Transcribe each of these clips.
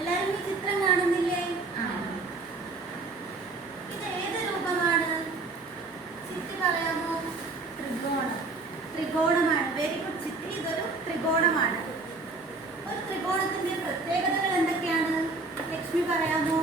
എല്ലാവരും ഈ ചിത്രം കാണുന്നില്ലേ? ഇത് ഏത് രൂപമാണ്? ചിത്തി പറയാമോ? ത്രികോണമാണ്. Very good Chithi. ഇതൊരു ത്രികോണമാണ്. ഒരു ത്രികോണത്തിന്റെ പ്രത്യേകതകൾ എന്തൊക്കെയാണ്? ലക്ഷ്മി പറയാമോ?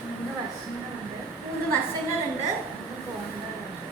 3 വശങ്ങളുണ്ട്, 3 വശങ്ങളുണ്ട്,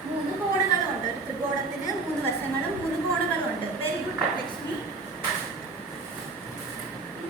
3 കോണുകളുണ്ട്. ഒരു ത്രികോണത്തിന് 3 വശങ്ങളും 3 കോണുകളുണ്ട്. Very good Lakshmi.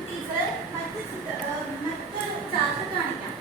ടീച്ചർ മറ്റൊരു ചാർട്ട് കാണിക്കാം.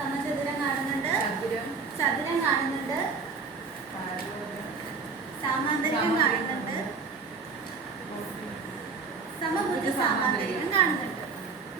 സമചതുരം കാണുന്നുണ്ട്, ചതുരം കാണുന്നുണ്ട്, സാമാന്തരികം കാണുന്നുണ്ട്, സമഭുജ സാമാന്തരികം കാണുന്നുണ്ട്.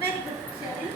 Very good. ശരി,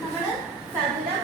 നമ്മള് ചതുരം,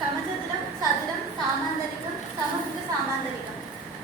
സമചതുരം, ചതുരം, സാമാന്തരികം, സമഭുജ സാമാന്തരികം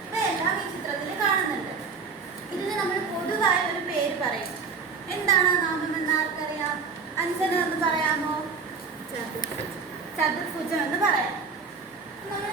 ഇവയെല്ലാം ഈ ചിത്രത്തിൽ കാണുന്നുണ്ട്. ഇതിന് നമ്മൾ പൊതുവായ ഒരു പേര് പറയും. എന്താണ് ആ നാമം എന്ന് ആർക്കറിയാം? അഞ്ജന എന്ന് പറയാമോ? ചതുർഭുജം എന്ന് പറയാം. നമ്മൾ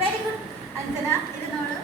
വെരി ഗുഡ് അഞ്ജന, ഇരുന്നോളൂ.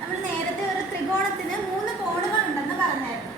നമ്മൾ നേരത്തെ ഒരു ത്രികോണത്തിന് 3 കോണുകൾ ഉണ്ടെന്ന് പറഞ്ഞായിരുന്നു.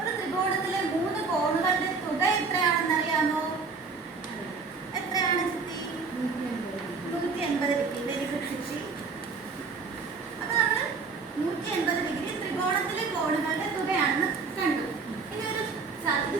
ഒരു ത്രികോണത്തിലെ 3 കോണുകളുടെ തുക എത്രയാണെന്ന് അറിയാമോ? എത്രയാണ് Chithi? 180 degree. Very good Chithi. അപ്പൊ നമ്മൾ 180 ഡിഗ്രി ത്രികോണത്തിലെ കോണുകളുടെ തുകയാണെന്ന് കണ്ടു. ഇനി ഇത്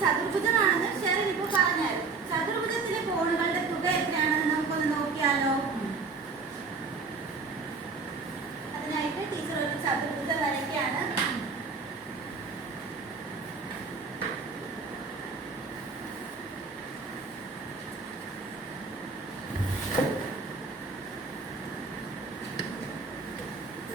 ചതുർഭുജമാണെന്ന് ഷെറിൻ ഇപ്പോൾ പറഞ്ഞായിരുന്നു. ചതുർഭുജത്തിലെ കോണുകളുടെ തുക എത്രയാണെന്ന് നമുക്കൊന്ന് നോക്കിയാലോ? അതിനായിട്ട് ടീച്ചർ ഒരു ചതുർഭുജം വരയ്ക്കുകയാണ്.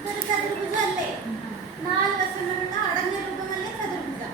ഇതൊരു ചതുർഭുജം അല്ലേ? 4 വശങ്ങളുള്ള അടഞ്ഞ രൂപമല്ലേ ചതുർഭുജം?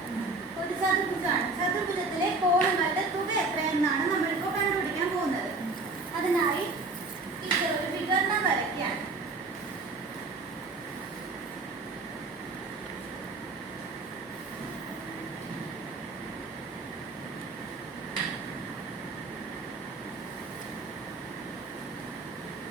ഒരു ചതുർഭുജമാണ്. ചതുർഭുജത്തിലെ കോണുകളുടെ തുക എത്രയെന്നാണ് നമ്മളിപ്പോൾ കണ്ടുപിടിക്കാൻ പോകുന്നത്. അതിനായി ടീച്ചർ ഒരു വികരണം വരയ്ക്കുകയാണ്.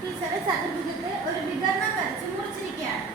ടീച്ചർ ചതുർഭുജത്തെ ഒരു വികരണം വരച്ച് മുറിച്ചിരിക്കുകയാണ്.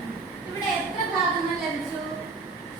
ഇവിടെ എത്ര ഭാഗങ്ങൾ ലഭിച്ചു?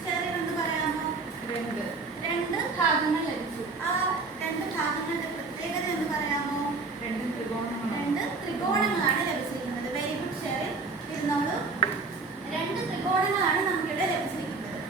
ഷെറിൻ എന്ന് പറയാമോ? 2 ഭാഗങ്ങൾ ലഭിച്ചു. ആ 2 ഭാഗങ്ങളുടെ പ്രത്യേകത എന്ന് പറയാമോ? 2 ത്രികോണങ്ങളാണ് ലഭിച്ചിരിക്കുന്നത്. വെരി ഗുഡ് ഷെറിൻ, ഇരുന്നോളൂ. 2 ത്രികോണങ്ങളാണ് നമുക്കിവിടെ ലഭിച്ചിരിക്കുന്നത്.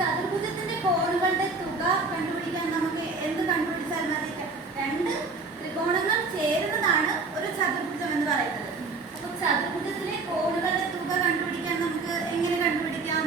ചതുർഭുജത്തിന്റെ കോണുകളുടെ തുക കണ്ടുപിടിക്കാൻ നമുക്ക് എന്ത് കണ്ടുപിടിച്ചാൽ മതി? 2 ത്രികോണങ്ങൾ ചേരുന്നതാണ് ഒരു ചതുർഭുജം എന്ന് പറയുന്നത്. അപ്പൊ ചതുർഭുജത്തിലെ കോണുകളുടെ തുക കണ്ടുപിടിക്കാൻ നമുക്ക് എങ്ങനെ കണ്ടുപിടിക്കാം?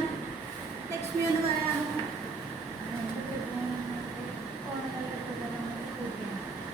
ലക്ഷ്മി എന്ന് പറയാമോ?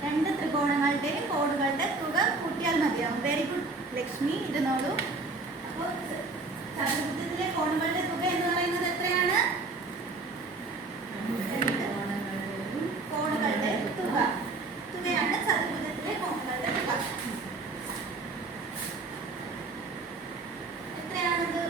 2 ത്രികോണങ്ങളുടെയും കോണുകളുടെ തുക കൂട്ടിയാൽ മതിയാവും. വെരി ഗുഡ് ലക്ഷ്മി, ഇരുന്നോളൂ. അപ്പോൾ ചതുർഭുജത്തിലെ കോണുകളുടെ തുക എന്ന് പറയുന്നത് എത്രയാണ്? 2 കോണുകളുടെ തുകയാണ് ചതുർഭുജത്തിലെ കോണുകളുടെ തുക. എത്രയാണത്?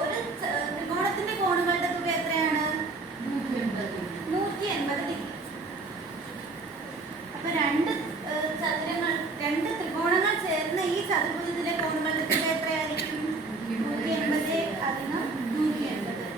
ഒരു ത്രികോണത്തിന്റെ കോണുകളുടെ തുക എത്രയാണ്? 180 ഡിഗ്രി. അപ്പൊ 2 ത്രികോണങ്ങൾ ചേർന്ന് ഈ ചതുർഭുജത്തിലെ കോണുകളുടെ തുക എത്രയായിരിക്കും? 180 അധികം 180.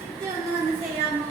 ചിത്തി ഒന്ന് വന്ന് ചെയ്യാമോ?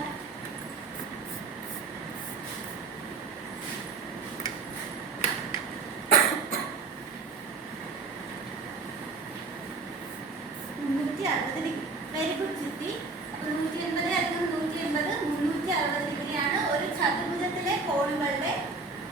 Very good Chithi. അപ്പൊ 180 അധികം 180 360 ഡിഗ്രിയാണ് ഒരു ചതുർഭുജത്തിലെ കോണുകളുടെ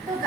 തുക.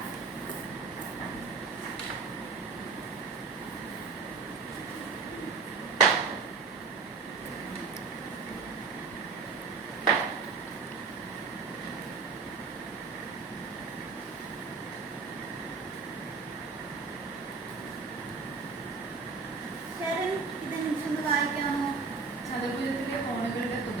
ചതുർഭുജത്തിലെ കോണുകളുടെ തുക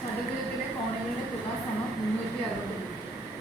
ചതുർഭുജത്തിലെ കോണുകളുടെ തുക സമം 360 രൂപ.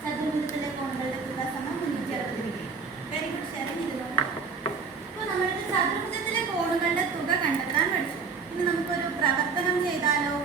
ചതുർഭുജത്തിലെ കോണുകളുടെ തുക സമം 360 ഡിഗ്രി. Very good sharing. ഇതിനോട് ഇപ്പോൾ നമ്മൾക്ക് ചതുർഭുജത്തിലെ കോണുകളുടെ തുക കണ്ടെത്താൻ പഠിച്ചു. ഇനി നമുക്കൊരു പ്രവർത്തനം ചെയ്താലോ?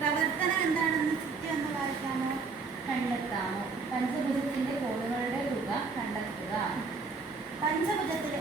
പ്രവർത്തനം എന്താണെന്ന് ചുറ്റി ഒന്ന് വായിക്കാമോ? കണ്ടെത്താമോ? പഞ്ചഭുജത്തിന്റെ കോണുകളുടെ തുക കണ്ടെത്തുക. പഞ്ചഭുജത്തിലെ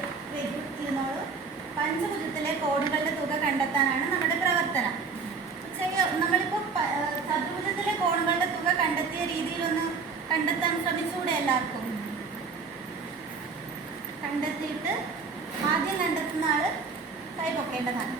ഇരുന്നോളൂ. പഞ്ചഭുജത്തിലെ കോണുകളുടെ തുക കണ്ടെത്താനാണ് നമ്മുടെ പ്രവർത്തനം. നമ്മളിപ്പോൾ ചതുർഭുജത്തിലെ കോണുകളുടെ തുക കണ്ടെത്തിയ രീതിയിലൊന്ന് കണ്ടെത്താൻ ശ്രമിച്ചുകൂടെ എല്ലാവർക്കും? കണ്ടെത്തിയിട്ട് ആദ്യം കണ്ടെത്തുന്ന ആള് കൈ പൊക്കേണ്ടതാണ്.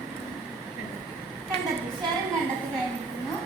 കണ്ടെത്തി. ഷെയറിൻ കണ്ടെത്തി കഴിഞ്ഞിരിക്കുന്നു.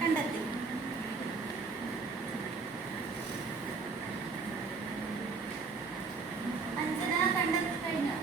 കണ്ടെത്തി. അഞ്ജന കണ്ടെത്തി കഴിഞ്ഞോ?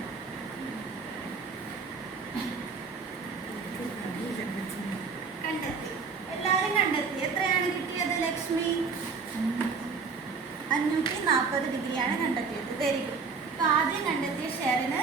കണ്ടെത്തി. എല്ലാവരും കണ്ടെത്തി. എത്രയാണ് കിട്ടിയത് ലക്ഷ്മി? 540 ഡിഗ്രിയാണ് കണ്ടെത്തിയത്. Very good. ഇപ്പൊ ആദ്യം കണ്ടെത്തിയ ഷെറിന്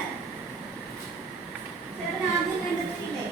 ആദ്യം കണ്ടെത്തിയില്ലേ?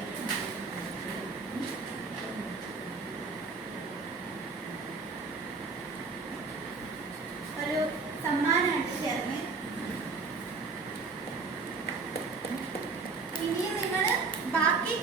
ഒരു സമ്മാനമാണ് ഷെറിന്. ഇനിയും നിങ്ങൾ ബാക്കി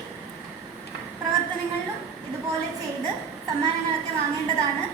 പ്രവർത്തനങ്ങളിലും ഇതുപോലെ ചെയ്ത് സമ്മാനങ്ങളൊക്കെ വാങ്ങേണ്ടതാണ്.